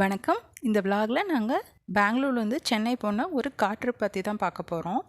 வணக்கம். இந்த விலாகில் நாங்கள் பெங்களூர்லேருந்து சென்னை போன ஒரு காற்று பற்றி தான் பார்க்க போகிறோம்.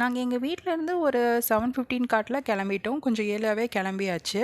நாங்கள் எங்கள் வீட்டிலேருந்து ஒரு 7:15 காட்டில் கிளம்பிட்டோம். கொஞ்சம் ஏர்லியாகவே கிளம்பியாச்சு.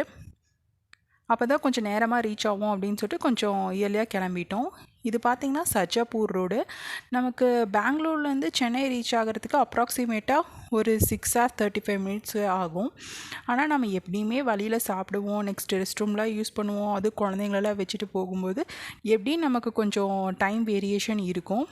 அப்போ தான் கொஞ்சம் நேரமாக ரீச் ஆகும் அப்படின்னு சொல்லிட்டு கொஞ்சம் இயர்லியாக கிளம்பிட்டோம். இது பார்த்திங்கன்னா சஜ்ஜாப்பூர் ரோடு. நமக்கு பெங்களூர்லேருந்து சென்னை ரீச் ஆகிறதுக்கு அப்ராக்சிமேட்டாக ஒரு 6 hours 35 minutes ஆகும். ஆனால் நம்ம எப்படியுமே வழியில் சாப்பிடுவோம், நெக்ஸ்ட் ரெஸ்ட் ரூம்லாம் யூஸ் பண்ணுவோம். அது குழந்தைங்களெல்லாம் வச்சுட்டு போகும்போது எப்படியும் நமக்கு கொஞ்சம் டைம் வேரியேஷன் இருக்கும்.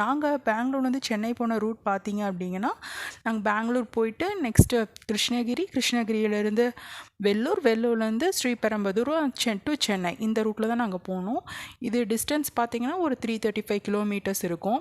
நாங்கள் பெங்களூர்லேருந்து சென்னை போன ரூட் பார்த்திங்க அப்படிங்கன்னா, நாங்கள் பெங்களூர் போயிட்டு நெக்ஸ்ட்டு கிருஷ்ணகிரியிலேருந்து வெள்ளூர்லேருந்து ஸ்ரீபெரும்புதூர் டு சென்னை இந்த ரூட்டில் தான் நாங்கள் போனோம். இது டிஸ்டன்ஸ் பார்த்திங்கன்னா ஒரு 335 kilometers இருக்கும்.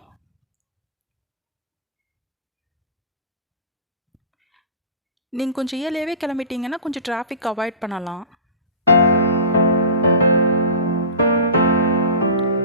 நீங்கள் கொஞ்சம் இயர்லியாகவே கிளம்பிட்டீங்கன்னா கொஞ்சம் டிராஃபிக் அவாய்ட் பண்ணலாம்.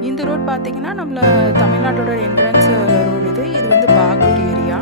இந்த ரோட் பார்த்தீங்கன்னா நம்மள தமிழ்நாட்டோட என்ட்ரன்ஸ் ரோடு. இது வந்து பாகூர் ஏரியா.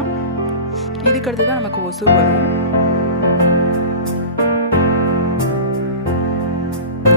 இதுக்கடுத்து தான் நமக்கு ஒசூர் வரும்.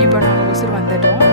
இப்போ நாங்கள் ஒசூர் வந்துட்டோம்.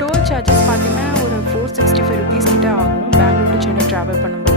டோல் சார்ஜஸ் பார்த்தீங்கன்னா ஒரு 465 rupees கிட்ட ஆகும் பெங்களூர் டு சென்னை ட்ராவல் பண்ணும்போது.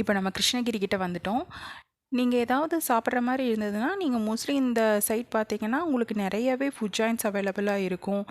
இப்போ நம்ம கிருஷ்ணகிரி கிட்ட வந்துட்டோம். நீங்கள் ஏதாவது சாப்பிட்ற மாதிரி இருந்ததுன்னா நீங்கள் மோஸ்ட்லி இந்த சைட் பார்த்தீங்கன்னா உங்களுக்கு நிறையவே ஃபுட் ஜாயின்ட்ஸ் அவைலபிளாக இருக்கும்.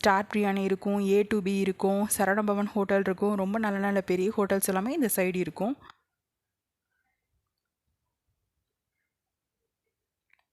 ஸ்டார் பிரியாணி இருக்கும், A to B இருக்கும், சரவணபவன் ஹோட்டல் இருக்கும். ரொம்ப நல்ல நல்ல பெரிய ஹோட்டல்ஸ் எல்லாமே இந்த சைடு இருக்கும்.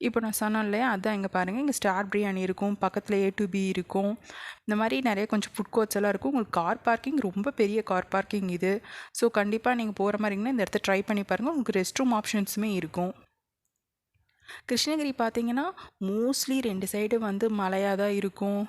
இப்போ நான் சொன்னேன் இல்லையா, அதான் இங்கே பாருங்கள், இங்கே ஸ்டார் பிரியாணி இருக்கும், பக்கத்தில் A to B இருக்கும். இந்த மாதிரி நிறைய கொஞ்சம் ஃபுட் கோர்ட்ஸ் எல்லாம் இருக்கும். உங்களுக்கு கார் பார்க்கிங், ரொம்ப பெரிய கார் பார்க்கிங் இது. ஸோ கண்டிப்பாக நீங்கள் போகிற மாதிரிங்கன்னா இந்த இடத்த ட்ரை பண்ணி பாருங்கள். உங்களுக்கு ரெஸ்ட் ரூம் ஆப்ஷன்ஸுமே இருக்கும். கிருஷ்ணகிரி பார்த்தீங்கன்னா மோஸ்ட்லி 2 சைடு வந்து மலையாக தான் இருக்கும்.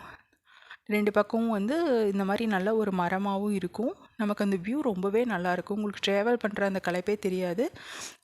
2 பக்கமும் வந்து இந்த மாதிரி நல்ல ஒரு மரமாகவும் இருக்கும். நமக்கு அந்த வியூ ரொம்பவே நல்லாயிருக்கும். உங்களுக்கு ட்ராவல் பண்ணுற அந்த களைப்பே தெரியாது.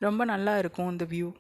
ரொம்ப நல்லா இருக்கும் இந்த வியூ.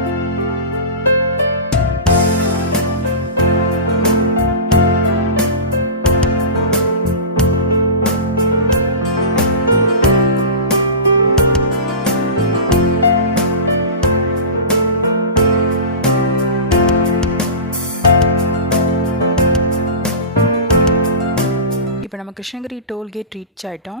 இப்போ நம்ம கிருஷ்ணகிரி டோல்கேட் ரீச் ஆகிட்டோம்.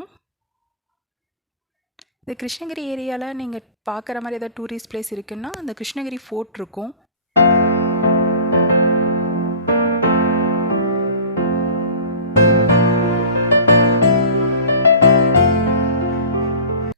இந்த கிருஷ்ணகிரி ஏரியாவில் நீங்கள் பார்க்குற மாதிரி ஏதாவது டூரிஸ்ட் பிளேஸ் இருக்குன்னா அந்த கிருஷ்ணகிரி ஃபோர்ட் இருக்கும்.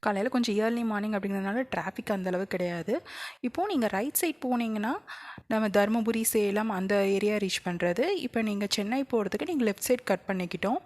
காலையில் கொஞ்சம் ஏர்லி மார்னிங் அப்படிங்கிறதுனால டிராஃபிக் அந்தளவு கிடையாது. இப்போது நீங்கள் ரைட் சைட் போனீங்கன்னா நம்ம தருமபுரி, சேலம் அந்த ஏரியா ரீச் பண்ணுறது. இப்போ நீங்கள் சென்னை போகிறதுக்கு நீங்கள் லெஃப்ட் சைட் கட் பண்ணிக்கிட்டோம்.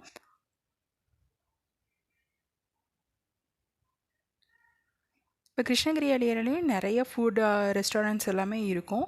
இப்போ கிருஷ்ணகிரி ஏரியாலையும் நிறைய ஃபுட் ரெஸ்டாரண்ட்ஸ் எல்லாமே இருக்கும்.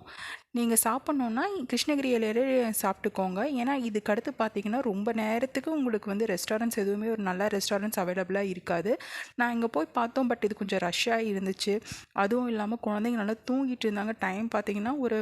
நீங்கள் சாப்பிட்ணுன்னா கிருஷ்ணகிரி ஏரியாலே சாப்பிட்டுக்கோங்க. ஏன்னா இதுக்கு அடுத்து பார்த்தீங்கன்னா ரொம்ப நேரத்துக்கு உங்களுக்கு வந்து ரெஸ்டாரண்ட்ஸ் எதுவுமே ஒரு நல்ல ரெஸ்டாரண்ட்ஸ் அவைலபிளாக இருக்காது. நான் இங்கே போய் பார்த்தோம், பட் இது கொஞ்சம் ரஷ்ஷாக இருந்துச்சு. அதுவும் இல்லாமல் குழந்தைங்க நல்லா தூங்கிட்டு இருந்தாங்க. டைம் பார்த்தீங்கன்னா ஒரு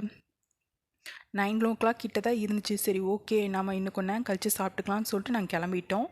9 o'clock கிட்ட தான் இருந்துச்சு. சரி, ஓகே, நம்ம இன்னும் கொஞ்ச நேரம் கழித்து சாப்பிட்டுக்கலாம்னு சொல்லிட்டு நாங்கள் கிளம்பிட்டோம்.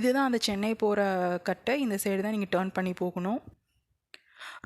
இதுதான் அந்த சென்னை போகிற கட்டை. இந்த சைடு தான் நீங்கள் டேர்ன் பண்ணி போகணும்.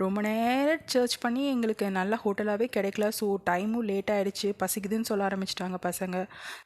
ரொம்ப நேரம் சர்ச் பண்ணி எங்களுக்கு நல்ல ஹோட்டலாகவே கிடைக்கல. ஸோ டைமும் லேட் ஆகிடுச்சு. பசிக்குதுன்னு சொல்ல ஆரம்பிச்சிட்டாங்க பசங்க.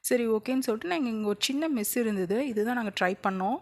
சரி, ஓகேன்னு சொல்லிட்டு நாங்கள் இங்கே ஒரு சின்ன மிஸ் இருந்தது. இதுதான் நாங்கள் ட்ரை பண்ணோம்.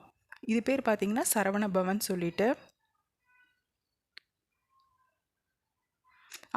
இது பேர் பார்த்திங்கன்னா சரவணபவன் சொல்லிட்டு.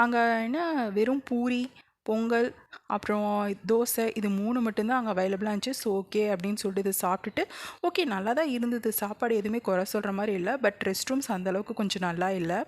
அங்கே என்ன வெறும் பூரி, பொங்கல், அப்புறம் தோசை, இது 3 மட்டும்தான் அங்கே அவைலபிளாக இருந்துச்சு. ஸோ ஓகே அப்படின்னு சொல்லிட்டு இதை சாப்பிட்டுட்டு, ஓகே நல்லா தான் இருந்தது. சாப்பாடு எதுவுமே குறை சொல்கிற மாதிரி இல்லை. பட் ரெஸ்ட் ரூம்ஸ் அந்தளவுக்கு கொஞ்சம் நல்லா இல்லை.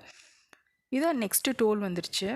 இதான் நெக்ஸ்ட்டு டோல் வந்துருச்சு.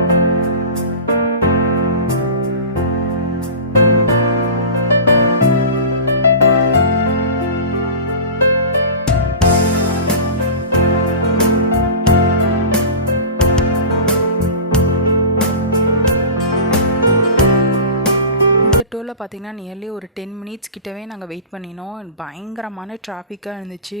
டோலில் பார்த்திங்கன்னா நியர்லி ஒரு 10 மினிட்ஸ் கிட்டவே நாங்கள் வெயிட் பண்ணினோம். பயங்கரமான டிராஃபிக்காக இருந்துச்சு.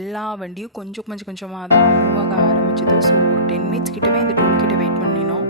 எல்லா வண்டியும் கொஞ்சமாக தான் மூவ் ஆக ஆரம்பிச்சிது. ஸோ ஒரு 10 மினிட்ஸ் கிட்டவே இந்த டோல் கிட்ட வெயிட் பண்ணினோம்.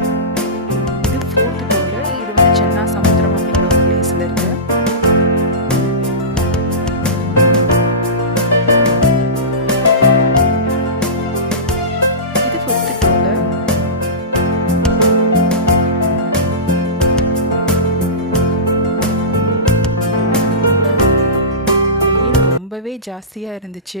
ரொம்பவே ஜாஸ்தியாக இருந்துச்சு.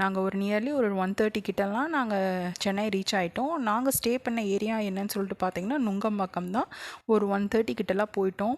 நாங்கள் ஒரு நியர்லி ஒரு 1:30 கிட்டலாம் நாங்கள் சென்னை ரீச் ஆகிட்டோம். நாங்கள் ஸ்டே பண்ண ஏரியா என்னன்னு சொல்லிட்டு பார்த்தீங்கன்னா நுங்கம்பாக்கம் தான். ஒரு 1:30 கிட்டலாம் போயிட்டோம்.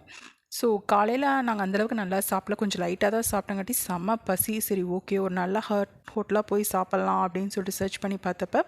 ஸோ காலையில் நாங்கள் அந்தளவுக்கு நல்லா சாப்பிடல, கொஞ்சம் லைட்டாக தான் சாப்பிட்டங்காட்டி செம்ம பசி. சரி ஓகே, ஒரு நல்ல ஹோட்டலாக போய் சாப்பிட்லாம் அப்படின்னு சொல்லிட்டு சர்ச் பண்ணி பார்த்தப்ப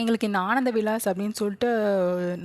எங்களுக்கு இந்த ஆனந்த விலாஸ் அப்படின்னு சொல்லிட்டு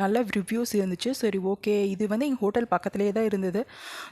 நல்ல ரிவ்யூஸ் இருந்துச்சு. சரி ஓகே, இது வந்து எங்கள் ஹோட்டல் பக்கத்துலேயே தான் இருந்தது.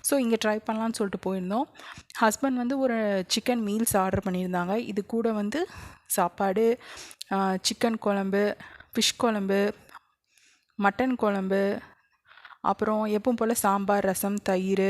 ஸோ இங்கே ட்ரை பண்ணலான்னு சொல்லிட்டு போயிருந்தோம். ஹஸ்பண்ட் வந்து ஒரு சிக்கன் மீல்ஸ் ஆர்டர் பண்ணியிருந்தாங்க. இது கூட வந்து சாப்பாடு, சிக்கன் குழம்பு, ஃபிஷ் குழம்பு, மட்டன் குழம்பு, அப்புறம் எப்பவும் போல் சாம்பார், ரசம், தயிர்,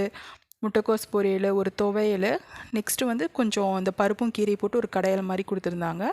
முட்டைக்கோஸ் பொரியல், ஒரு துவையல், நெக்ஸ்ட்டு வந்து கொஞ்சம் இந்த பருப்பும் கீரை போட்டு ஒரு கடையல் மாதிரி கொடுத்துருந்தாங்க.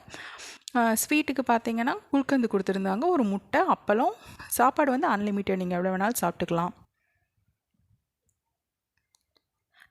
ஸ்வீட்டுக்கு பார்த்தீங்கன்னா குல்கந்து கொடுத்துருந்தாங்க, ஒரு முட்டை, அப்பளம். சாப்பாடு வந்து அன்லிமிட்டட், நீங்கள் எவ்வளோ வேணாலும் சாப்பிட்டுக்கலாம்.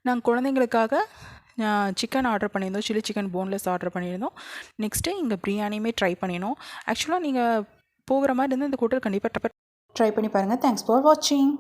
நாங்கள் குழந்தைங்களுக்காக சிக்கன் ஆர்டர் பண்ணியிருந்தோம், சில்லி சிக்கன் போன்லெஸ் ஆர்டர் பண்ணியிருந்தோம். நெக்ஸ்ட்டு இங்கே பிரியாணியுமே ட்ரை பண்ணினோம். ஆக்சுவலாக நீங்கள் போகிற மாதிரி இருந்தால் இந்த ஹோட்டல் கண்டிப்பாக ட்ரை பண்ணி பாருங்கள். தேங்க்ஸ் ஃபார் வாட்சிங்.